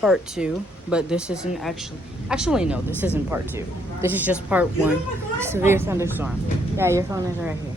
part 2, but this isn't actually no, this isn't part 2. This is just part 1. Severe thunderstorm. Yeah, your phone is right here.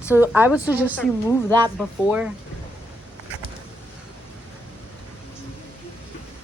So I would suggest you move that before.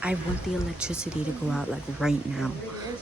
I want the electricity to go out like right now.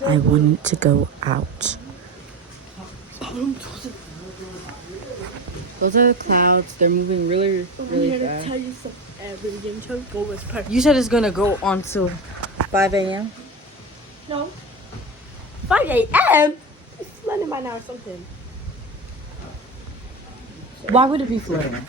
I want it to go out. Those are the clouds. They're moving really, really fast. Tell you something. You said it's gonna go on till 5 a.m. No. 5 a.m. It's flooding by now or something. Why would it be flooding?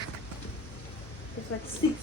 It's like 6.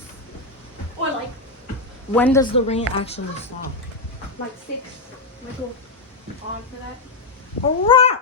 Or like When does the rain actually stop? 6. Might go on for that. Hurrah!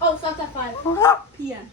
Oh, it stops at 5 p.m.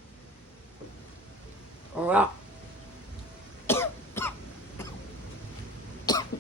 Hurrah!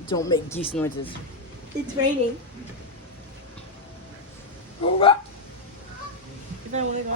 Don't make geese noises. It's raining. Hurrah! If I want to go.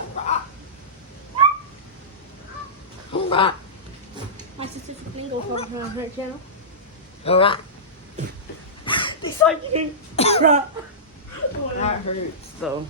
Hurrah! My sister Flamingo from her channel. Hurrah! They start getting. That hurts though.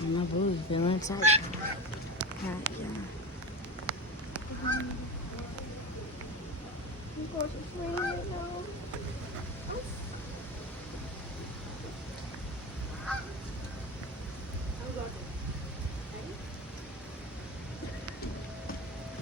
My boob's feeling tight. Yeah. Oh gosh, it's raining right now.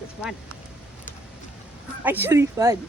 It's fun. Actually fun.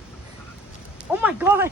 Oh my gosh.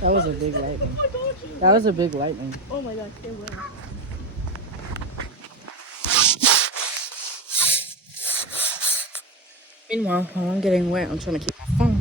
That was a big lightning. Oh my gosh. That was a big lightning. Oh my gosh, it was. Meanwhile, while I'm getting wet, I'm trying to keep my phone.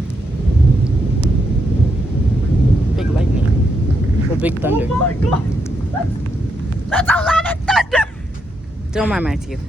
Big lightning. Well, big thunder. Oh my god. That's a lot of thunder. Don't mind my teeth.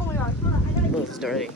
Oh my gosh. Hold on. I gotta A little dirty.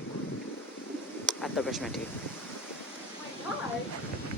I have to brush my teeth. Oh my god.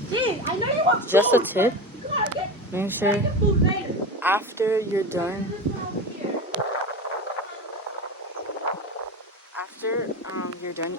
Dude, I know you want Just a food. tip. Come on, get Make sure food later. after you're done,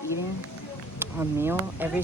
eating a meal, every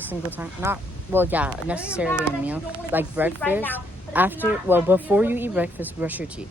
single time, not, well, yeah, necessarily a meal, like breakfast, before you eat breakfast, brush your teeth.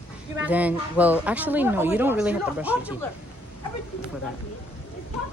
Then, well, actually, no, you don't really have to brush your teeth for that.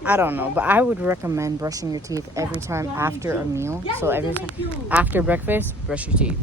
I don't know, but I would recommend brushing your teeth every time after a meal. So every time after breakfast, brush your teeth.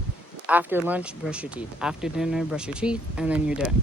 After lunch, brush your teeth. After dinner, brush your teeth, and then you're done.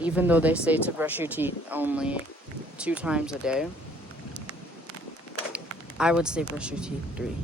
Even though they say to brush your teeth only 2 times a day, I would say brush your teeth 3.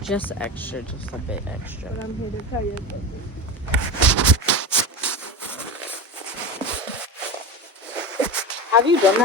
Just extra, just a bit extra. But I'm here to tell you something. Have you done that?